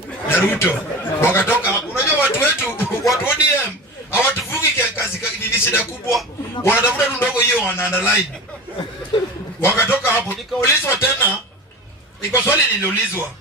na Ruto. Wakatoka hapo. Unajua watu wetu, watu ODM hawatufungi kazi, ni shida kubwa. Wanatafuta tu ndogo hiyo wana underline. Wakatoka hapo, nikaulizwa tena, iko swali niliulizwa.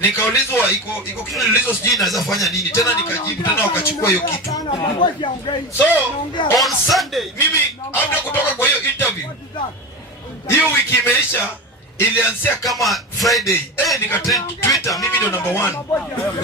Nikaulizwa iko kitu niliulizwa sijui naweza fanya nini. Tena nikajibu tena wakachukua hiyo kitu. So on Sunday mimi after kutoka kwa hiyo interview, hiyo wiki imeisha, ilianzia kama Friday. Nikatrend Twitter, mimi ndio number 1.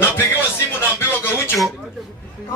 Napigiwa simu naambiwa Gaucho,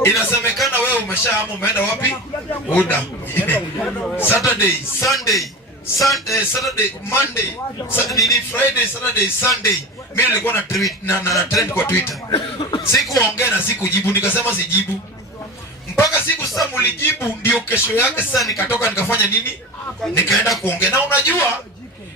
inasemekana wewe umeshahama, umeenda wapi? Uda. Saturday, Sunday, Saturday, Monday, Friday, Saturday, Sunday. Mimi nilikuwa na tweet na trend kwa Twitter. Sikuongea na sikujibu, nikasema sijibu. Mpaka siku sasa mlijibu, ndio kesho yake sasa nikatoka nikafanya nini? Nikaenda kuongea. Na unajua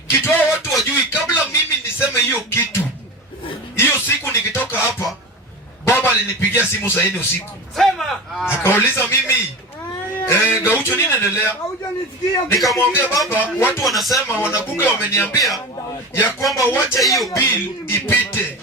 kitu hao watu wajui, kabla mimi niseme hiyo kitu, hiyo siku nikitoka hapa, baba alinipigia simu saa 4 usiku. Akauliza mimi, Gaucho nini endelea? Nikamwambia baba, watu wanasema, wanabunge wameniambia ya kwamba wacha hiyo bill ipite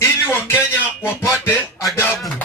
ili Wakenya wapate adabu,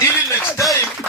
ili next time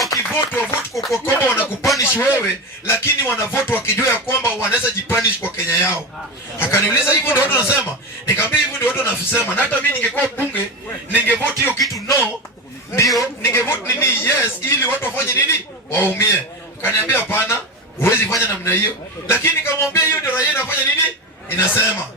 wakivote kwa kwamba wanakupanish wewe, lakini wanavote wakijua ya kwamba wanaweza jipanish kwa Kenya yao. Akaniuliza hivyo ndio watu wanasema? Nikamwambia hivyo ndio watu wanasema, na hata mimi ningekuwa bunge ningevote hiyo kitu no, ndio ningevote nini yes, ili watu wafanye nini? Waumie. Akaniambia hapana, huwezi fanya namna hiyo. Lakini nikamwambia hiyo ndio raia inafanya nini? Inasema.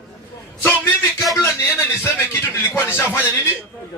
So mimi kabla niende niseme kitu nilikuwa nishafanya nini?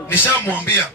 Nishamwambia.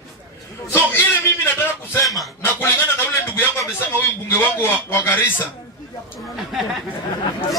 So ile mimi nataka kusema, na kulingana na ule ndugu yangu amesema, huyu mbunge wangu wa Garissa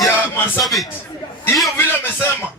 ya Marsabit, hiyo vile amesema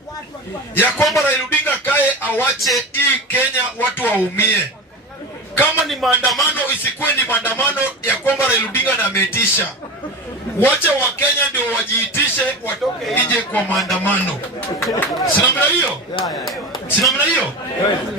ya kwamba Raila Odinga kae awache hii Kenya watu waumie. Kama ni maandamano isikuwe ni maandamano ya kwamba Raila Odinga na ametisha. Wacha wa Kenya ndio wajiitishe, watoke nje kwa maandamano. Sina maana hiyo? Sina maana hiyo?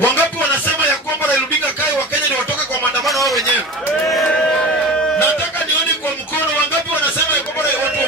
Wangapi wanasema ya kwamba Raila Odinga kae wa Kenya ndio watoke kwa maandamano wao wenyewe? Nataka nione kwa mkono wangapi wanasema ya kwamba watu.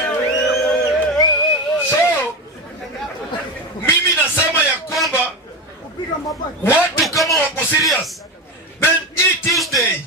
So mimi nasema ya kwamba watu kama wako serious, then hii Tuesday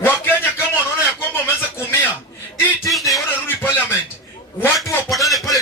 Wakenya kama wanaona ya kwamba wameanza kuumia, hii Tuesday wanarudi parliament, watu wapatane pale,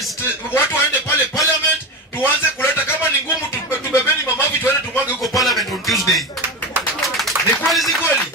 watu waende pale parliament, tuanze kuleta, kama ni ngumu tubebeni mamavi tuende tumwage huko parliament on Tuesday. Ni kweli si kweli?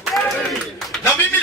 Na mimi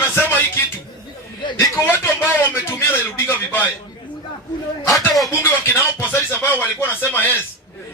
nasema hii kitu, iko watu ambao wametumia Raila Odinga vibaya. Hata wabunge wa kinao Pasari ambao walikuwa nasema yes,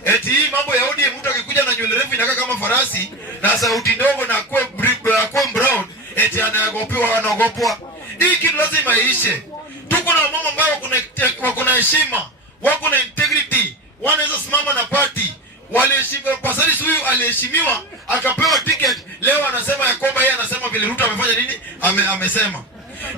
eti hii mambo ya ODM, mtu akikuja na nywele refu inakaa kama farasi na sauti ndogo na kwa brown, eti anaogopwa. Hii kitu lazima iishe. Tuko na mama ambao wako na heshima, wako na integrity, wanaweza simama na party. Waliheshimiwa. Pasari huyu aliheshimiwa, akapewa ticket, leo anasema ya kwamba yeye anasema vile Ruto amefanya nini? Amesema.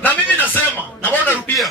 Na mimi nasema, na wao narudia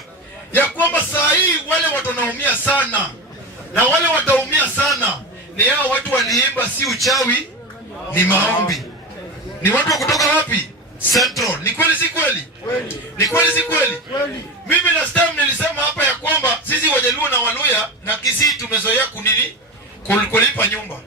ya kwamba saa hii wale watu wanaumia sana, na wale wataumia sana ni hao watu waliimba si uchawi ni maombi. Ni watu wa kutoka wapi? Central. Ni kweli si kweli? Ni kweli si kweli? Mimi last time nilisema hapa ya kwamba sisi Wajaluo na Waluya na Kisii tumezoea kunini? Kulipa nyumba.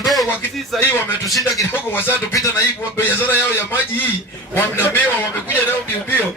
Ndio kwa Kisii sasa hii wametushinda kidogo, wazaa tupita na hii biashara yao ya maji hii, wamnamewa wamekuja nao mbio.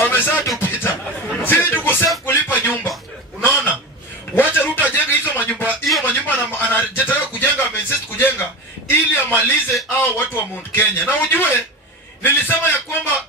Wamezaa tupita. Sisi tuko safe kulipa nyumba. Unaona? Wacha Ruto ajenge hizo manyumba, hiyo manyumba anataka kujenga, ameinsist kujenga ili amalize hao watu wa Mount Kenya. Na ujue nilisema ya kwamba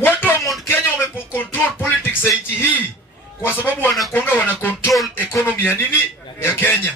watu wa Mount Kenya wamecontrol politics ya nchi hii kwa sababu wana control economy ya nini? Ya Kenya.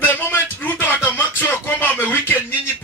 The moment Ruto atamak sure kwamba ameweaken nyinyi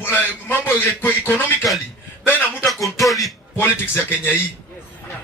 mambo economically, then amuta control politics ya Kenya hii.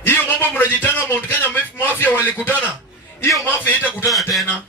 Hiyo mambo mnajitanga Mount Kenya mafia walikutana, hiyo mafia itakutana tena.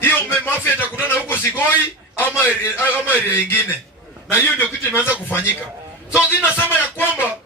Hiyo mafia itakutana huko Sigoi ama area nyingine. Na hiyo ndio kitu imeanza kufanyika. So zinasema ya kwamba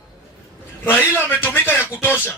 Raila ametumika ya kutosha.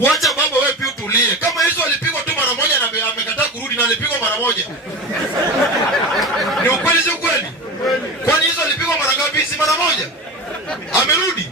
Wacha baba wewe pia utulie. Kama hizo alipigwa tu mara moja na amekataa kurudi, na alipigwa mara moja. Ni ukweli si ukweli? Kwani hizo alipigwa mara ngapi? Si mara moja. Amerudi.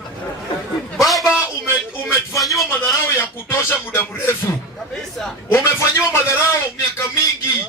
Baba umetufanyiwa madharau ya kutosha muda mrefu. Umefanyiwa madharau miaka mingi.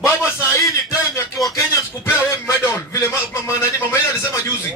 Baba, saa hii ni time ya kwa Kenya kupea wewe medal. Vile mama Ida alisema juzi.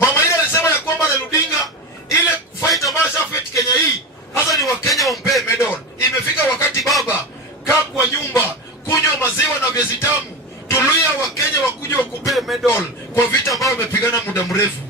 Mama Ida alisema ya kwamba Raila Odinga ile fight ambayo shafight Kenya hii, hasa ni Wakenya wampee medal. Imefika wakati baba, kaa kwa nyumba, kunywa maziwa na viazi tamu. Tulia Wakenya wakuje wakupee medal kwa vita ambayo umepigana muda mrefu.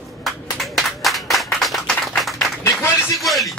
Ni kweli si kweli?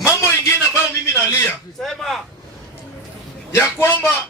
Mambo mengine ambayo mimi nalia sema ya kwamba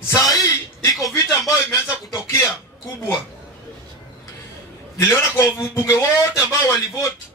saa hii iko vita ambayo imeanza kutokea kubwa. Niliona kwa bunge wote ambao walivote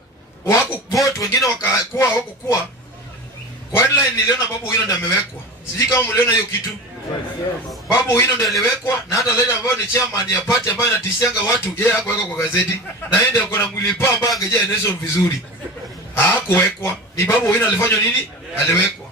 wako vote, wengine wakakuwa hawakuwa. Kwa headline niliona Babu Owino ndiye amewekwa. Sijui kama mliona hiyo kitu. Babu Owino ndiye aliwekwa, na hata leo ambayo ni chairman ya party ambayo inatishianga watu, yeye hakuwekwa kwa gazeti. Na yeye ndiye kuna mwili pa ambaye angejea nation vizuri. Hakuwekwa. Ni Babu Owino alifanywa nini? Aliwekwa.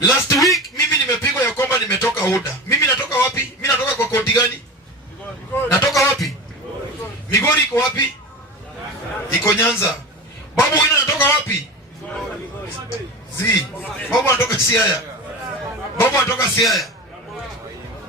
Last week mimi nimepigwa ya kwamba nimetoka oda. Mimi natoka wapi? Mimi natoka kwa kodi gani? Natoka wapi? Migori iko wapi? Iko Nyanza. Babu Owino anatoka wapi? Babu anatoka Siaya. Babu anatoka Siaya.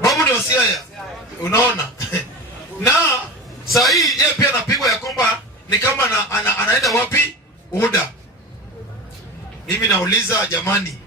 Babu ni wa Siaya. Unaona? Na saa hii yeye pia anapigwa ya kwamba ni kama anaenda wapi? Oda. Mimi nauliza jamani,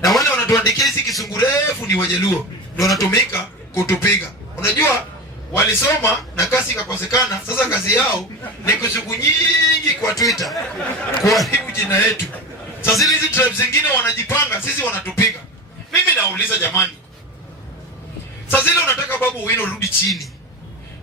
na wale wanatuandikia hizi kisungu refu ni Wajaluo ndio wanatumika kutupiga. Unajua walisoma na kazi ikakosekana, sasa kazi yao ni kusugu nyingi kwa Twitter kuharibu jina yetu. Sasa hizi tribes zingine wanajipanga, sisi wanatupiga. Mimi nauliza jamani, sasa ile unataka Babu Owino rudi chini,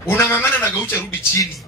unang'ang'ana na Gaucho rudi chini,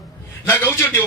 na Gaucho ndio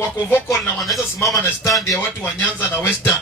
wako vocal na wanaweza simama na stand ya watu wa Nyanza na Western.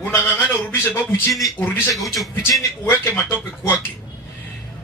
Unang'ang'ana urudishe Babu chini, urudishe Gaucho chini, uweke matope kwake.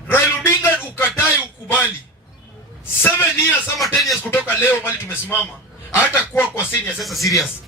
Raila Odinga ukatai ukubali. 7 years ama 10 years kutoka leo mali tumesimama. Hata kuwa kwa senior sasa serious.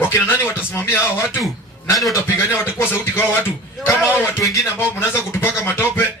Wakina nani watasimamia hao watu? Nani watapigania, watakuwa sauti kwa hao watu? Kama hao watu wengine ambao mnaanza kutupaka matope,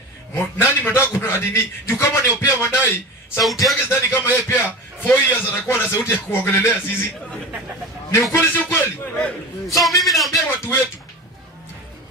nani mnataka kunadini? Juu kama ni Opia Mandai, sauti yake sidhani kama yeye pia 4 years atakuwa na sauti ya kuongelelea sisi. Ni ukweli si ukweli? So mimi naambia watu wetu,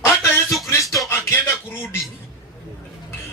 hata Yesu Kristo akienda kurudi,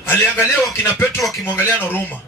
aliangalia wakina Petro wakimwangalia na Roma.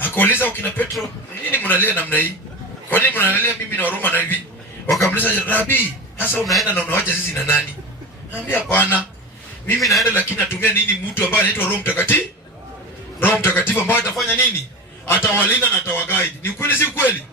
Akauliza wakina Petro, nini mnalia namna hii? Kwa nini mnaangalia mimi na Roma na hivi? Wakamuliza, Rabi, sasa unaenda na unawacha sisi na nani? Naambia hapana. Mimi naenda lakini natumia nini mtu ambaye anaitwa Roho Mtakatifu? Roho Mtakatifu ambaye atafanya nini? Atawalinda na atawaguide. Ni ukweli si ukweli?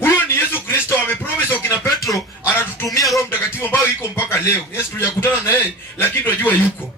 Huyo ni Yesu Kristo amepromise wakina Petro anatutumia Roho Mtakatifu ambaye yuko mpaka leo. Yesu tulijakutana na yeye lakini tunajua yuko.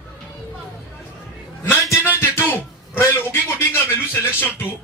1992 Raila Odinga amelose election to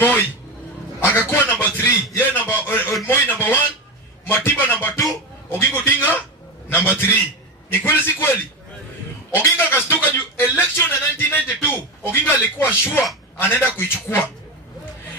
Moi. Akakuwa number 3. Yeye Moi number 1, Matiba number 2, Odinga number 3. Ni kweli si kweli? Odinga akastuka juu election ya 1992. Odinga alikuwa sure anaenda kuichukua.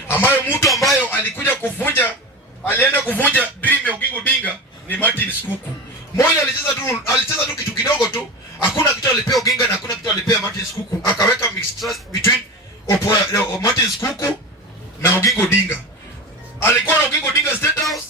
Ambayo mtu ambayo alienda kuvunja dream ya Odinga ni Martin Skuku. Moi alicheza tu kitu kidogo tu. Hakuna kitu alipea Odinga na hakuna kitu alipea Martin Skuku. Akaweka mixed trust between Martin Skuku na Odinga. Alikuwa na Odinga State House.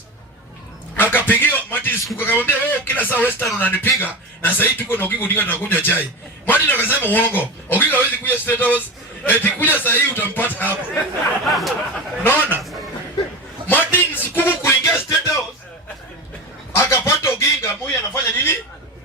Akapigia Martin Skuku akamwambia, wewe kila saa Western unanipiga na sasa hivi tuko na Odinga tunakunywa chai. Martin akasema uongo. Odinga hawezi kuja State House. Eti kuja sasa hivi utampata hapa. Unaona? Martin Skuku kuingia State House akapata Odinga, Moi anafanya nini?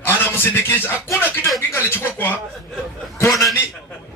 Anamsindikisha. Hakuna kitu Odinga alichukua kwa nani?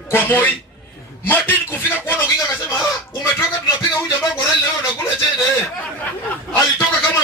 Kwa Moi. Martin kufika kuona Odinga akasema, umetoka tunapiga huyu jamaa kwa rally leo nakula chai na yeye. Alitoka kama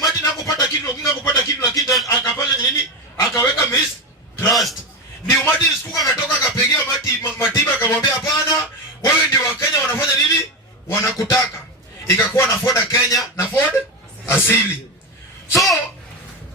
Martin hakupata kitu, Odinga hakupata kitu, lakini akafanya nini? Akaweka mistrust. Ndio Martin Skuku akatoka akapigia Matiba akamwambia, hapana, wewe ndio Wakenya wanafanya nini? Wanakutaka. Ikakuwa na Ford Kenya na Ford asili. So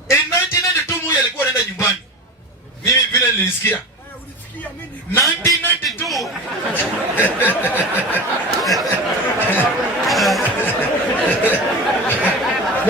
in 1992 Moi alikuwa anaenda nyumbani. Mimi vile nilisikia 1992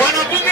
wanabunge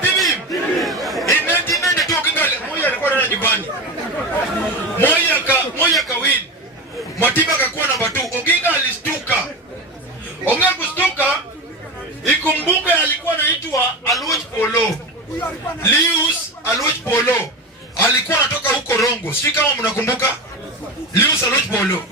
TV. In 1992 Moi alikuwa anaenda nyumbani. Moi akawin. Matiba akakuwa namba 2. Odinga alistuka. Odinga kustuka, ikumbuke alikuwa anaitwa Aluoch Polo. Lius Aloch Polo alikuwa anatoka huko Rongo. Sijui kama mnakumbuka. Lius Aloch Polo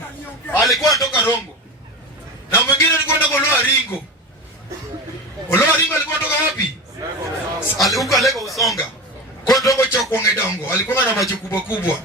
alikuwa anatoka Rongo. Na mwingine alikuwa anatoka Oloa Ringo. Oloa Ringo alikuwa anatoka wapi? Huko Alego Usonga. Kwa Rongo cha Kuongedongo. Alikuwa na macho kubwa kubwa.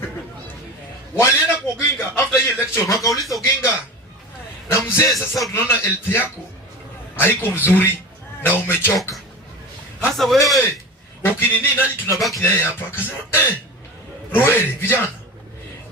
Walienda kwa Oginga after hii election, wakauliza Oginga, na mzee, sasa tunaona health yako haiko mzuri na umechoka. Hasa wewe ukinini nani tunabaki naye hapa? Akasema Roeli vijana,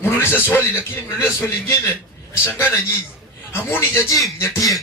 mnuliza swali lakini mnuliza swali lingine ashangana nyinyi. Hamuni ya Jim Nyatien.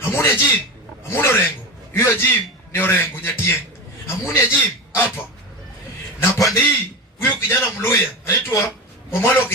Hamuni ya Jim, hamuni Orengo. Yule Jim ni Orengo Nyatien. Hamuni ya Jim hapa. Na pande hii huyo kijana Mluya anaitwa Mwamalo wa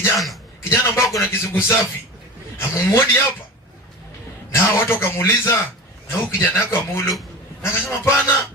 kijana ambao kuna kizungu safi. Hamumuoni hapa. Na watu wakamuuliza, na huyu kijana wako Amulo? Na akasema hapana,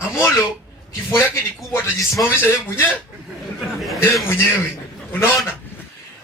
Amulo kifua yake ni kubwa, atajisimamisha yeye mwenyewe. Unaona?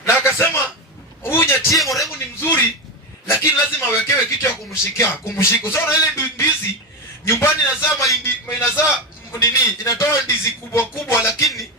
Na akasema huyu Nyatie Orengo ni mzuri, lakini lazima awekewe kitu ya kumshika. Sasa ile ndizi nyumbani inazaa nini? Inatoa ndizi kubwa lakini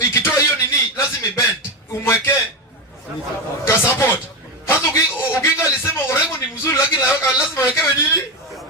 ikitoa hiyo nini lazima ibend. Umweke ka support. Sasa Oginga alisema Orengo ni mzuri lakini lazima awekewe nini?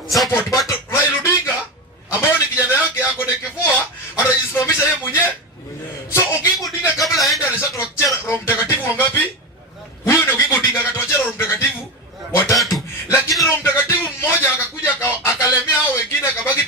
Support. But Raila Odinga ambao ni kijana yake ako na kifua atajisimamisha yeye mwenyewe. So Oginga Odinga kabla aende alishatoachia Roho Mtakatifu wangapi? Huyu ni Oginga Odinga akatoachia Roho Mtakatifu watatu. Lakini Roho Mtakatifu mmoja akakuja akalemea hao wengine akabaki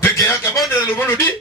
peke yake ambao ndio Raila Odinga.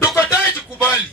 Tukatai tukubali.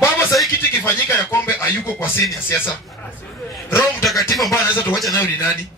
Baba sasa kitu kifanyika ya kombe hayuko kwa sini ya siasa. Roho Mtakatifu ambaye anaweza tuacha nayo ni nani?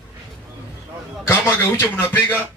Kama Gaucho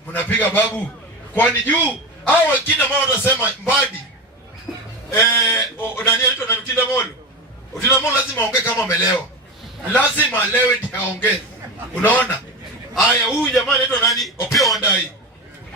mnapiga babu. Kwani juu au wengine ambao watasema Mbadi. Nani anaitwa na Utinda Molo? Utinda Molo lazima aongee kama amelewa. Lazima alewe ndio aongee. Unaona? Haya, huyu jamaa anaitwa nani? Opio Wandai.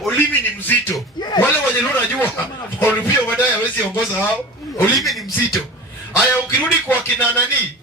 Ulimi ni mzito. Wale wenye unajua Opio Wandai hawezi ongoza hao. Ulimi ni mzito. Haya, ukirudi kwa kina nani?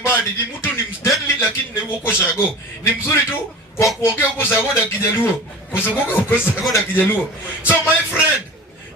Mbadi ni mtu ni deadly lakini ni huko Shago. Ni mzuri tu kwa kuongea huko Shago na Kijaluo. Kuzunguka huko Shago na Kijaluo. So my friend,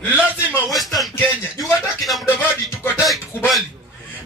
lazima Western Kenya. Juu hata kina Mudavadi tukatai tukubali.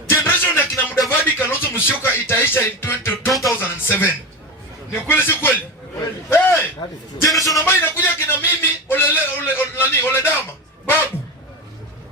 Generation ya kina Mudavadi Kalonzo Musyoka itaisha in 2007. Ni kweli si kweli? Generation ambayo inakuja kina mimi ole dama babu.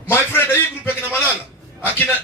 My friend, hii group ya kina Malala wakina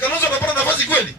Kalonzo wanapata nafasi kweli?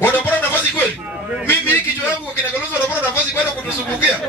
Wanapata nafasi kweli? Mimi hiki kichwa yangu wakina Kalonzo wanapata nafasi kweli kutuzungukia?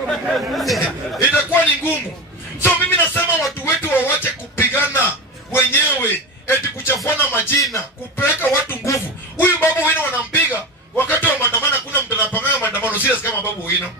Itakuwa ni ngumu. So mimi nasema watu wetu waache kupigana wenyewe, eti kuchafuana majina, kupeleka watu nguvu. Huyu babu wino wanampiga wakati wa maandamano, kuna mtu anapanga maandamano serious kama babu wino.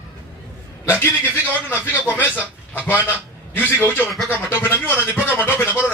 Lakini ikifika watu nafika kwa meza, hapana. Juzi Gaucho wamepaka matope na mimi wananipaka matope na bado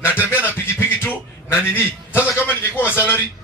natembea na pikipiki tu na nini. Sasa kama ningekuwa salary,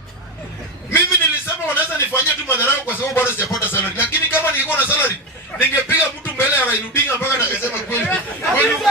mimi nilisema wanaweza nifanyia tu madharau kwa sababu bado sijapata salary. Lakini kama ningekuwa na salary, ningepiga mtu mbele ya Raila Odinga mpaka nakasema kweli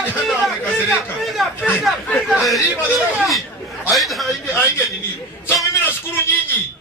kijana amekasirika. Hii madharau hii hainge nini. So mimi nashukuru nyinyi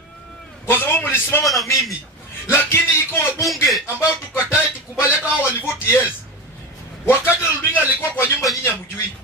kwa sababu mlisimama na mimi. Lakini iko wabunge ambao tukatai tukubali, hata hao walivote yes. Wakati Odinga alikuwa kwa nyumba nyinyi hamjui.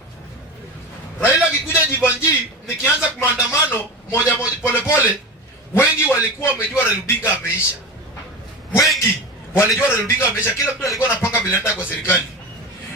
Raila akikuja Jivanji nikianza maandamano moja pole, wengi walikuwa wamejua Raila Odinga ameisha. Wengi walijua Raila Odinga ameisha, kila mtu alikuwa anapanga vile anaenda kwa serikali.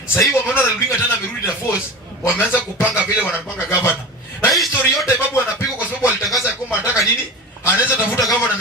Sasa hivi wameona Raila Odinga tena amerudi na force, wameanza kupanga vile wanapanga governor. Na hii story yote babu anapigwa kwa sababu alitangaza kwamba anataka nini? Anaweza tafuta governor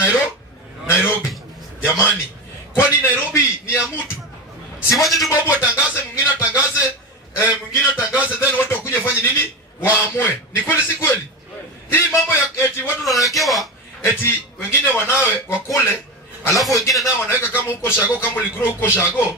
Nairobi. Jamani, kwani Nairobi ni ya mtu? Si waje tu babu atangaze, mwingine atangaze, then watu wakuje fanye nini? Waamue. Ni kweli si kweli? Hii mambo ya eti watu wanawekewa eti wengine wanawe wakule, alafu wengine nao wanaweka kama huko Shago, kama ulikuro huko Shago.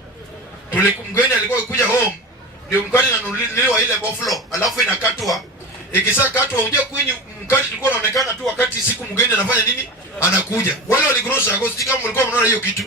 Mgeni alikuwa kuja home, ndio mkate inanunuliwa ile buffalo, alafu inakatwa. Ikishakatwa unajua kwenye mkate tulikuwa unaonekana tu wakati siku mgeni anafanya nini? Anakuja. Wale walikuro Shago, si kama mlikuwa mnaona hiyo kitu.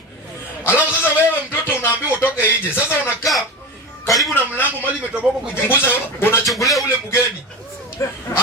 Alafu sasa wewe mtoto unaambiwa utoke nje. Sasa unakaa karibu na mlango mali umetoboka kuchunguza, unachungulia ule mgeni.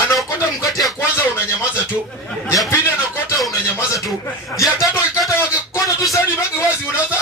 Anaokota mkate ya kwanza unanyamaza tu. Ya pili anaokota unanyamaza tu. Ya tatu akikata wakikota tu sadi baki wazi unaanza.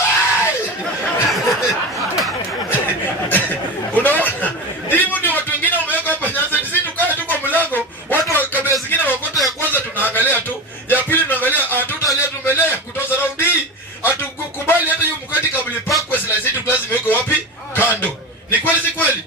Ni kweli si kweli?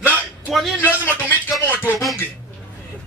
Na kwa nini lazima tumiti kama watu wa bunge?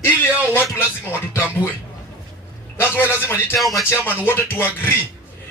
Ili hao watu lazima watutambue. That's why lazima niite hao machairman wote to agree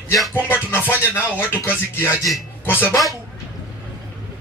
ya kwamba tunafanya na hao watu kazi kiaje. Kwa sababu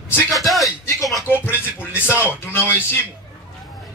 sikatai, iko ma-core principle ni sawa, tunawaheshimu.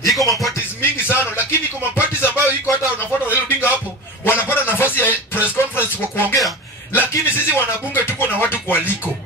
Iko maparties mingi sana, lakini iko maparties ambayo iko hata unafuata Raila Odinga hapo, wanapata nafasi ya press conference kwa kuongea, lakini sisi wanabunge tuko na watu kualiko.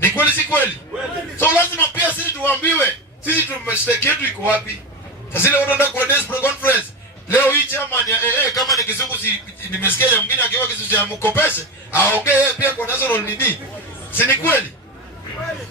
Ni kweli si kweli? So lazima pia sisi tuambiwe, sisi tumestake yetu iko wapi? Sasa ile watu wanataka kwa press conference. Leo hii chairman ya kama ni kizungu nimesikia ya mwingine akiwa kizungu cha mkopeshe, aongee pia kwa national nini? Si ni kweli?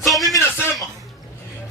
So mimi nasema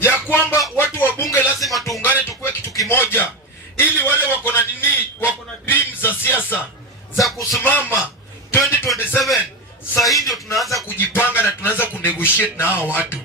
ya kwamba watu wa bunge lazima tuungane, tukue kitu kimoja, ili wale wako na nini, wako na dreams za siasa za kusimama 2027. Sasa hii ndio tunaanza kujipanga na tunaanza kunegotiate na hao watu.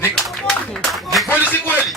Ni kweli si kweli?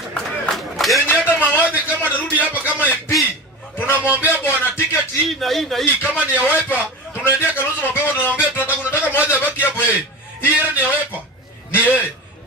Yenye hata Mawadhi kama atarudi hapa kama MP, tunamwambia bwana ticket hii na hii na hii, kama ni ya Wiper tunaendea Kalonzo mapema, tunamwambia tunataka Mawadhi abaki hapo hii era ni ya Wiper. Ni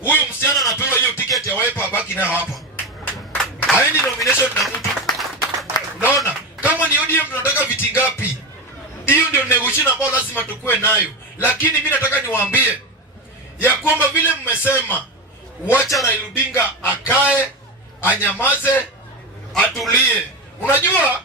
huyu msichana anapewa hiyo ticket ya Wiper abaki nayo hapa. Haini nomination na mtu. Unaona? Kama ni ODM tunataka viti ngapi? Hiyo ndio negotiation ambayo lazima tukue nayo. Lakini mimi nataka niwaambie ya kwamba vile mmesema, wacha Raila Odinga akae, anyamaze, atulie. Unajua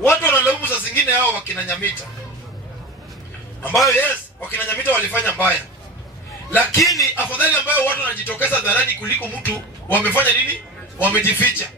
watu wanalaumu saa zingine hao wakina Nyamita, ambayo yes, wakina Nyamita walifanya mbaya, lakini afadhali ambayo watu wanajitokeza hadharani kuliko mtu wamefanya nini, wamejificha.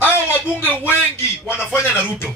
Hao wabunge wengi wanafanya na Ruto,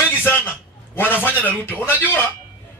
wengi sana wanafanya na Ruto. Unajua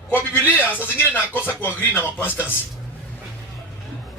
kwa Biblia saa zingine nakosa kuagree na mapastors.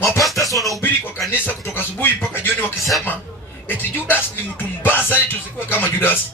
Mapastors wanahubiri kwa kanisa kutoka asubuhi mpaka jioni wakisema eti Judas ni mtu mbaya sana, tusikue kama Judas.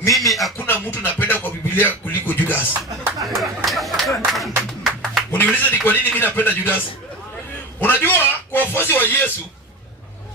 Mimi hakuna mtu napenda kwa Biblia kuliko Judas. Uniulize ni kwa nini mimi napenda Judas? Unajua kwa wafuasi wa Yesu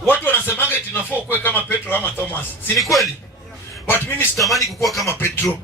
watu wanasemaga eti nafaa kuwe kama Petro ama Thomas. Si ni kweli? But mimi sitamani kukua kama Petro.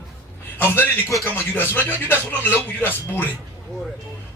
Afadhali nikuwe kama Judas. Unajua Judas, watu wanalaumu Judas bure.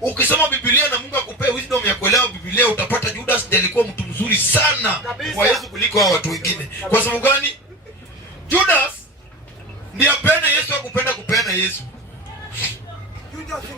Ukisoma Biblia na Mungu akupea wisdom ya kuelewa Biblia, utapata Judas ndiye alikuwa mtu mzuri sana kwa Yesu kuliko hao watu wengine. Kwa sababu gani? Judas ndiye apenda Yesu, akupenda kupenda Yesu.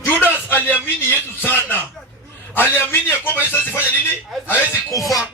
Judas aliamini Yesu sana. Aliamini ya kwamba Yesu asifanye nini? Hawezi kufa.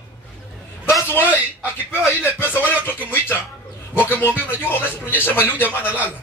That's why akipewa ile pesa, wale watu wakimuita wakimwambia, unajua unaweza kuonyesha mali huyu jamaa analala.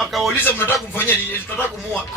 Akawauliza mnataka kumfanyia nini? Tunataka kumuua.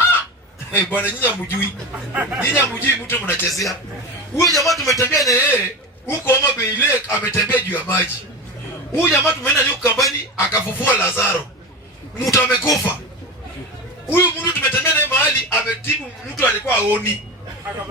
Bwana nyinyi hamjui. Nyinyi hamjui mtu mnachezea. Huyu jamaa tumetembea na yeye huko Homa Bay Lake, ametembea juu ya maji. Huyu jamaa tumeenda naye Ukambani akafufua Lazaro. Mtu amekufa. Huyu mtu tumetembea naye mahali ametibu mtu alikuwa aoni.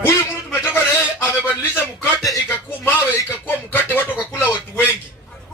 Huyu mtu tumetoka na yeye amebadilisha mkate ikakuwa mawe, ikakuwa mkate, watu wakakula, watu wengi.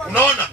Unaona?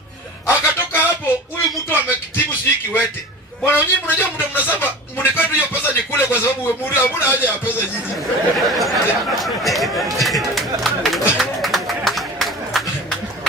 Akatoka hapo huyu mtu amekitibu siji kiwete. Bwana nyinyi mnajua mtu mnasema mnipe hiyo pesa nikule kwa sababu wewe muri hamna haja ya pesa nyinyi.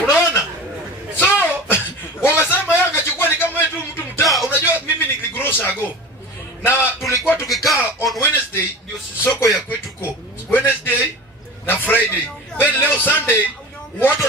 Unaona? So wakasema yeye akachukua ni kama wewe mtu mtaa. Unajua mimi ni grocer ago. Na tulikuwa tukikaa on Wednesday, ndio soko ya kwetu ko. Wednesday na Friday. Then leo Sunday watu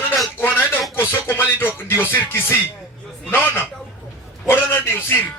wanaenda huko soko mali ndio Sirkisi. Unaona? Wanaenda ndio Siri.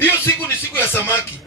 Hiyo siku ni siku ya samaki.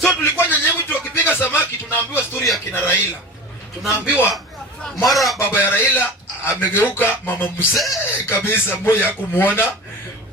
So tulikuwa nyanyewe tu wakipiga samaki, tunaambiwa story ya kina Raila. Tunaambiwa mara baba ya Raila amegeuka mama mzee kabisa, mmoja hakumuona.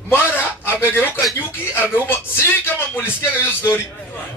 Mara amegeuka nyuki, ameuma. Sijui kama mlisikia hiyo story.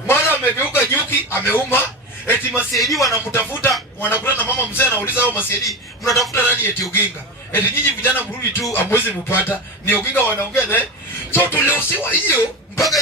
Mara amegeuka nyuki, ameuma. Eti masiedi wanamtafuta, wanakutana na mama mzee anauliza hao masiedi, mnatafuta nani? Eti Oginga. Eti nyinyi vijana mrudi tu, amwezi mpata. Ni Oginga wanaongea naye. So tuliosiwa hiyo mpaka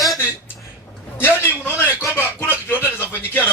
yani unaona ni kwamba kuna kitu yote inazafanyikia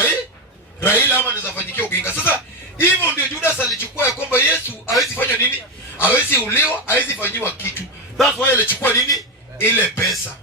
Raila ama inazafanyikia Oginga. Sasa hivyo ndio Judas alichukua ya kwamba Yesu hawezi fanya nini? Hawezi uliwa, hawezi fanyiwa kitu. That's why alichukua nini? Ile pesa.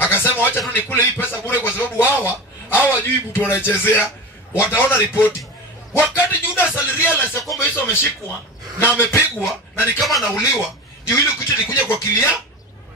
Akasema wacha tu nikule hii pesa bure kwa sababu hawa hawajui mtu anachezea, wataona ripoti. Wakati Judas alirealize kwamba Yesu ameshikwa na amepigwa na ni kama anauliwa, ndio ile kitu ilikuja kwa kilia,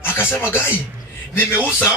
akasema gai, nimeuza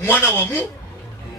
mwana wa Mungu.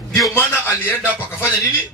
Ndio maana alienda hapa akafanya nini?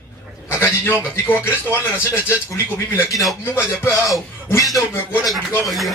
akajinyonga. Iko Wakristo wale wanashinda church kuliko mimi, lakini Mungu hajapea hao wisdom umekuona kitu kama hiyo.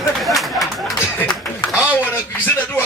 Hao wanakisema tu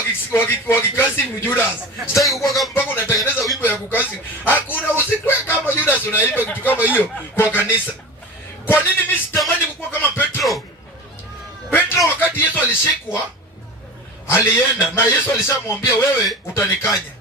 wakikasi Judas. Sitaki kukua kama mpaka unatengeneza wimbo ya kukasi. Hakuna, usikue kama Judas unaimba kitu kama hiyo kwa kanisa. Kwa nini mimi sitamani kukua kama Petro? Petro wakati Yesu alishikwa alienda na Yesu alishamwambia wewe utanikanya.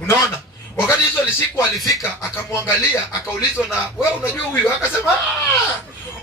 Unaona? Wakati Yesu alishikwa alifika akamwangalia akaulizwa na wewe unajua huyu? Akasema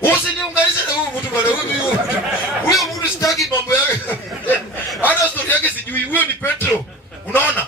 usiniunganishe na huyu mtu bwana, huyo mtu sitaki mambo yake. Hata story yake sijui. Huyo ni Petro. Unaona?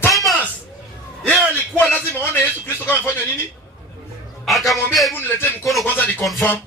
Thomas yeye alikuwa lazima aone Yesu Kristo kama afanywa nini? Akamwambia hebu niletee mkono kwanza ni confirm.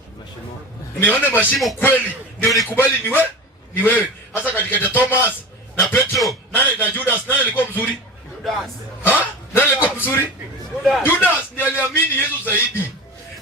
Nione mashimo kweli ndio nikubali ni wewe. Hasa katikati Thomas na Petro na Judas nani alikuwa mzuri? Judas. Nani alikuwa mzuri? Judas ndiye aliamini Yesu zaidi.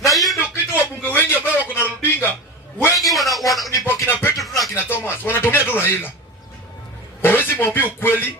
Na hiyo ndio kitu wabunge wengi ambao wako na Rudinga, wengi ni kwa kina Petro tu na kina Thomas. Wanatumia tu Raila. Hawezi mwambia ukweli.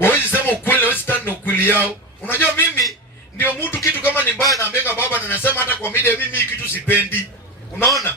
Hawezi sema ukweli, hawezi stand na ukweli yao. Unajua mimi ndio mtu kitu kama ni mbaya naambia baba na nasema hata kwa media mimi kitu sipendi. Unaona?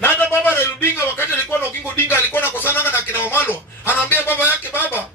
Na hata baba Raila Odinga wakati alikuwa na Oginga Odinga alikuwa anakosana na kina Wamalwa. Anaambia baba yake baba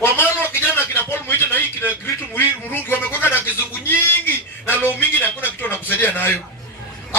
Wamalwa kijana kina Paul Muite na hii kina Gritu Murungi wamekweka na kizungu nyingi na leo mingi na hakuna kitu wanakusaidia nayo.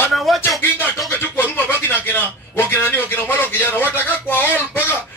Anawacha Oginga atoke tu kwa rumba baki na kina wakina Wamalwa kijana wataka kwa all mpaka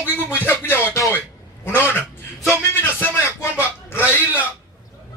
Oginga mmoja kuja watoe. Unaona? So mimi nasema ya kwamba Raila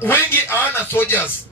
wengi hawana soldiers.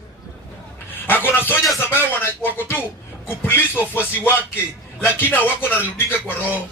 Hakuna soldiers ambao wako tu kupolice wafuasi wake, lakini hawako na Rudinga kwa roho.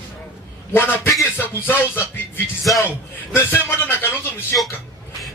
Wanapiga hesabu zao za viti zao. The same hata na Kalonzo Musyoka.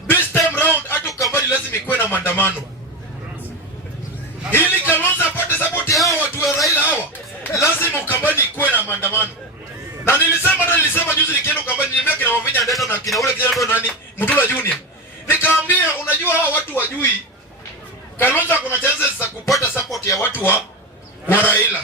This time round hata Ukambani lazima ikuwe na maandamano. Ili Kalonzo apate support ya hawa watu wa Raila hawa, lazima Ukambani ikuwe na maandamano. Na nilisema juzi nikienda Ukambani nilimwambia kina Wavinya Ndeta na kina ule kijana ndo nani? Mutula Junior. Nikaambia unajua hawa watu wajui Kalonzo kuna chances za kupata support ya watu wa Raila.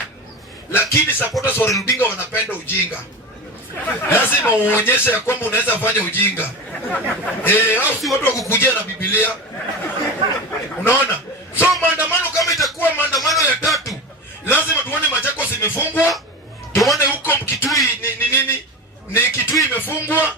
Lakini supporters wa Rudinga wanapenda ujinga. Lazima uonyeshe ya kwamba unaweza fanya ujinga. Au si watu wa kukujia na Biblia. Unaona? So maandamano kama itakuwa maandamano ya tatu, lazima tuone Machakos imefungwa, tuone huko Mkitui ni Kitui imefungwa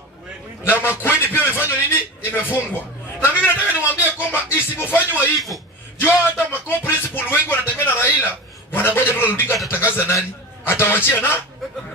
na Makueni pia imefanywa imefungwa. Na mimi nataka niwaambie kwamba isipofanywa hivyo, jua hata mako principal wengi wanatembea na Raila, wanangoja tu Rudinga atatangaza nani? Atawachia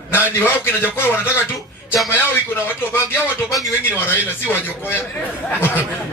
nani wao kina Jokoya wanataka tu chama yao iko na watu wa bangi. Hao watu wa bangi wengi ni wa Raila, si wa Jokoya.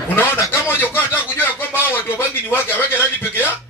Unaona? Kama Jokoya anataka kujua kwamba hao watu wa bangi ni wake, aweke rali peke yake.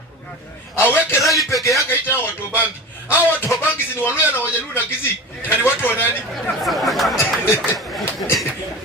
Aweke rali peke yake ita hao watu wa bangi. Hao watu wa bangi si Waluya na Wajaluo na Kisii. Ni watu wa nani?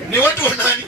Ni watu wa nani?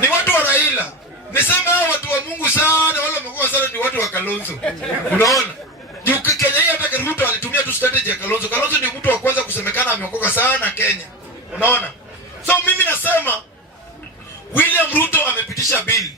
Ni watu wa Raila. Nisema hao watu wa Mungu sana wale wamekuwa sana ni watu wa Kalonzo. Unaona? Kenya hii hata Ruto alitumia tu strategy ya Kalonzo. Kalonzo ni mtu wa kwanza kusemekana ameokoka sana Kenya. Unaona? So mimi nasema William Ruto amepitisha bili.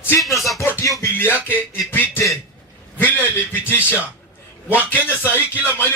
Sisi tuna support hiyo bili yake ipite. Vile alipitisha. Wakenya saa hii kila mahali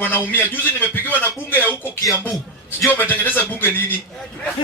wanaumia. Juzi nimepigiwa na bunge ya huko Kiambu. Sijui wametengeneza bunge lini.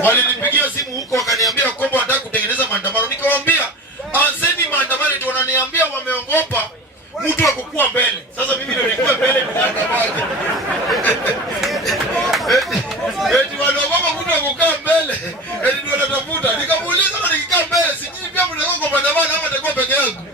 Walinipigia simu huko wakaniambia kwamba wanataka kutengeneza maandamano. Nikawaambia anzeni maandamano, ndio wananiambia wameongopa mtu akukua mbele. Sasa mimi ndio nikuwe mbele mtandamaji. Eti wanaogopa mtu akukaa mbele. Eti ndio natafuta. Nikamuuliza na nikikaa mbele, si nyinyi pia mnakuwa kwa maandamano ama nitakuwa peke yangu?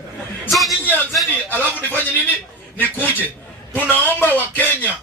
So nyinyi anzeni alafu nifanye nini? Nikuje. Tunaomba wa Kenya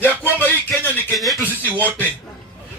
ya kwamba hii Kenya ni Kenya yetu sisi wote.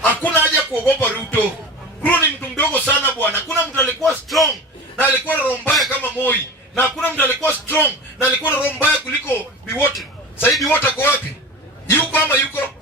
Hakuna haja kuogopa Ruto. Ruto ni mtu mdogo sana bwana. Hakuna mtu alikuwa strong na alikuwa na roho mbaya kama Moi. Na hakuna mtu alikuwa strong na alikuwa na roho mbaya kuliko Biwote. Sasa hivi Biwote ako wapi? Yuko ama yuko?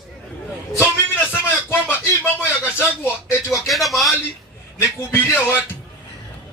So mimi nasema ya kwamba hii mambo ya Gachagua eti wakaenda mahali ni kuhubiria watu.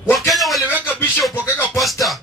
Wakenya waliweka bishop wakaweka pastor.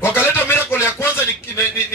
Wakaleta miracle ya kwanza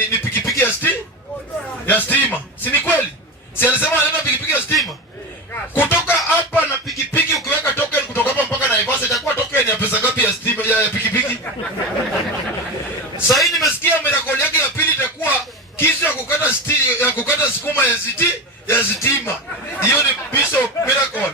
ni pikipiki ya stima. Si ni kweli? Si alisema analeta pikipiki ya stima. Kutoka hapa na pikipiki ukiweka token kutoka hapa mpaka Naivasha itakuwa token ya pesa ngapi ya stima ya pikipiki? Sasa nimesikia miracle yake ya pili itakuwa kisu ya kukata sukuma ya stima. Hiyo ni piece of miracle.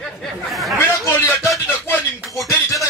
Miracle ya tatu itakuwa ni mkokoteni tena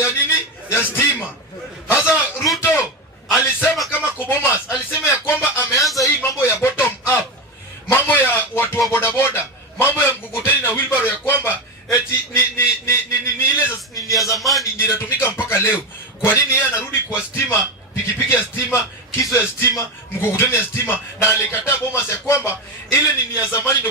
ya nini? Ya stima. Sasa Ruto alisema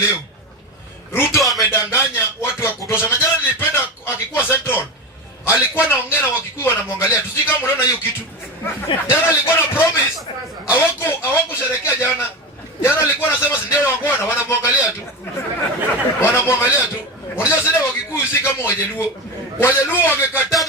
leo. Ruto amedanganya watu wa kutosha. Na jana nilipenda akikuwa Central, alikuwa anaongea na Wakikuyu wanamwangalia. Tusije kama unaona hiyo kitu. Jana alikuwa na promise, hawakusherehekea jana. Jana alikuwa anasema si ndio wangwana wanamwangalia tu. Wanamwangalia tu. Unajua sasa Wakikuyu si kama Wajaluo. Wajaluo wangekataa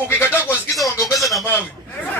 ukikataa kuwasikiza wangeongeza na mawe.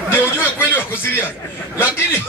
Ndio ujue kweli wako serious. Lakini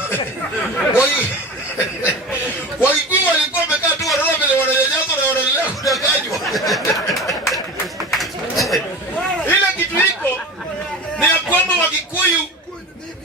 Wakikuyu walikuwa wamekaa tu wanaona vile wananyanyaswa na wanaendelea kudanganywa. Ile kitu iko ni ya kwamba Wakikuyu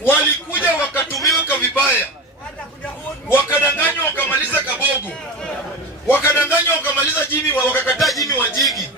walikuja wakatumiwa kwa vibaya. Wakadanganywa wakamaliza Kabogo. Wakadanganywa wakamaliza Jimmy, wakakataa Jimmy Wanjigi.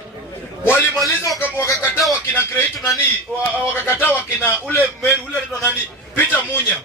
Walimaliza wakakataa wakina Kreitu nani, wakakataa wakina ule anaitwa nani, Peter Munya.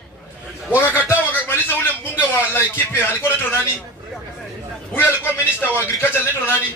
Wakakataa wakamaliza ule mbunge wa Laikipia, alikuwa anaitwa nani? Huyo alikuwa minister wa agriculture, anaitwa nani?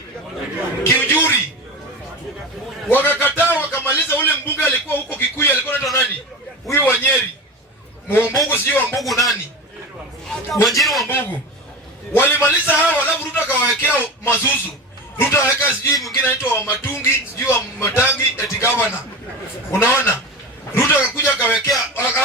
Kiujuri. Wakakataa wakamaliza ule mbunge alikuwa huko Kikuyu, alikuwa anaitwa nani? Huyo wa Nyeri. Mwambugu sijui wa Mbugu nani? Wanjiru wa Mbugu. Walimaliza hao, alafu Ruto akawawekea Mazuzu. Ruto akaweka sijui mwingine anaitwa wa Matungi, sijui wa Matangi eti governor. Unaona? Ruto akakuja akawekea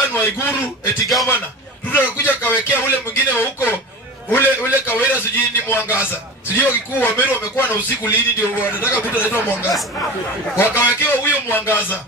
Anne Waiguru eti governor. Ruto akakuja akawekea ule mwingine wa huko ule Kawera sijui ni Mwangaza. Sijui Wakikuyu wa Meru wamekuwa na usiku lini ndio wanataka Ruto anaitwa Mwangaza. Wakawekewa huyo Mwangaza.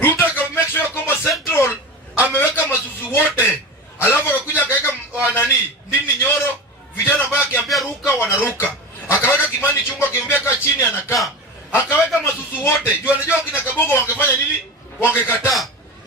Ruto akamake sure kwamba Central ameweka Mazuzu wote. Alafu akakuja akaweka nani? Ndini Nyoro, vijana ambao akiambia ruka wanaruka. Akaweka Kimani Chungwa akiambia kaa chini anakaa. Akaweka Mazuzu wote. Jua anajua kina Kabogo wangefanya nini? Wangekataa.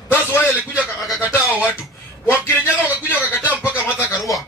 That's why alikuja akakataa hao watu. Wakirenyaga wakakuja wakakataa mpaka Martha Karua.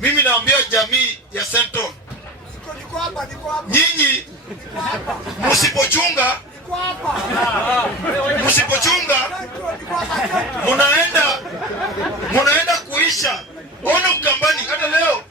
Mimi naambia jamii ya Central, nyinyi msipochunga munaenda kuisha. Ona Mkambani hata leo.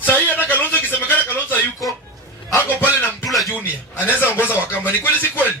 Sasa hata Kalonzo kisemekana Kalonzo yuko hako pale na Mtula Junior. Anaweza ongoza Wakambani. Kweli si kweli?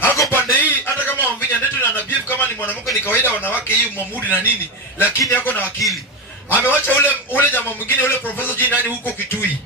Hako pande hii hata kama Wamvinya ndetu na nabifu kama ni mwanamke ni kawaida wanawake hiyo Mwamudi na nini, lakini hako na wakili. Amewacha ule jamaa mwingine ule professor jini nani huko Kitui.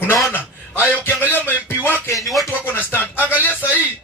Unaona? Haya ukiangalia MP wake ni watu wako na stand. Angalia sasa hii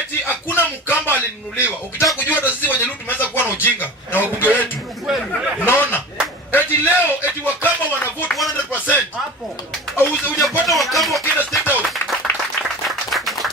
eti hakuna Mkamba alinunuliwa. Ukitaka kujua hata sisi Wajaluo tumeanza kuwa na ujinga na wabunge wetu. Unaona? Eti leo eti Wakamba wanavote 100%. Hujapata Wakamba wakienda State House.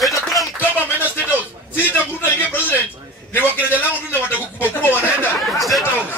Eti kuna Mkamba ameenda State House. Sisi takuruta ingie president. Ni wakina langu tu na watakukubwa kubwa wanaenda State House.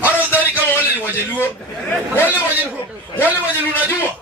Harazani kama wale ni Wajaluo. Wale Wajaluo unajua.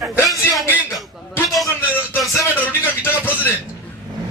Enzi ya Oginga 2007 narudika kitaka president.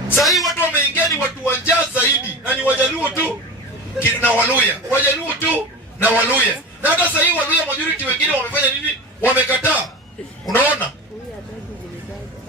Sasa hii watu wameingia ni watu wa njaa zaidi na ni Wajaluo tu na Waluya. Wajaluo tu na Waluya. Na hata sasa hii Waluya majority wengine wamefanya nini? Wamekataa. Unaona?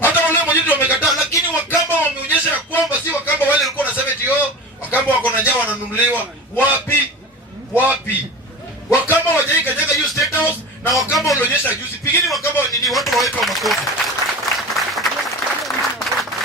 Hata wale majority wamekataa, lakini Wakamba wameonyesha kwamba si Wakamba wale walikuwa wanasema eti Wakamba wako na njaa wananunuliwa. Wapi? Wakamba wajaikajaga hiyo State House na Wakamba walionyesha juzi. Pigini Wakamba nini watu wawepa makofi.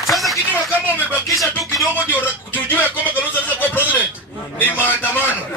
Sasa kitu Wakamba wamebakisha tu kidogo ndio tujue kwamba Kalonzo anaweza kuwa president. Ni maandamano.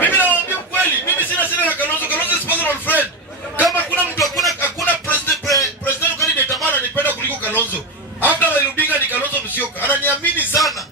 Mimi nawaambia kweli, mimi sina shida na Kalonzo. Kalonzo is personal friend. Kama kuna mtu hakuna president candidate ambaye ananipenda kuliko Kalonzo. After Raila ni Kalonzo Musyoka. Ananiamini sana.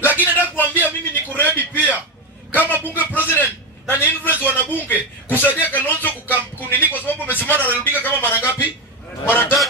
Lakini nataka kuambia mimi niko ready pia kama bunge president na ni influence wanabunge kusaidia Kalonzo kunini, kwa sababu amesimama Raila kama mara ngapi? Mara 3.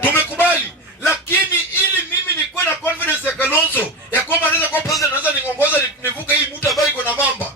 Tumekubali. Lakini ili mimi nikuwe na confidence ya Kalonzo ya kwamba anaweza kuwa president, anaweza niongoza nivuke hii mtu ambayo iko na mamba.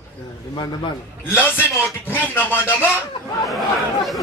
Maandamano. Lazima watu prove na maandamano.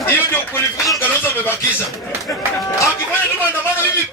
Hiyo ndio qualification Kalonzo amebakisha. Akifanya tu maandamano hivi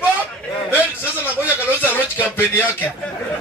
sasa nangoja Kalonzo launch campaign yake.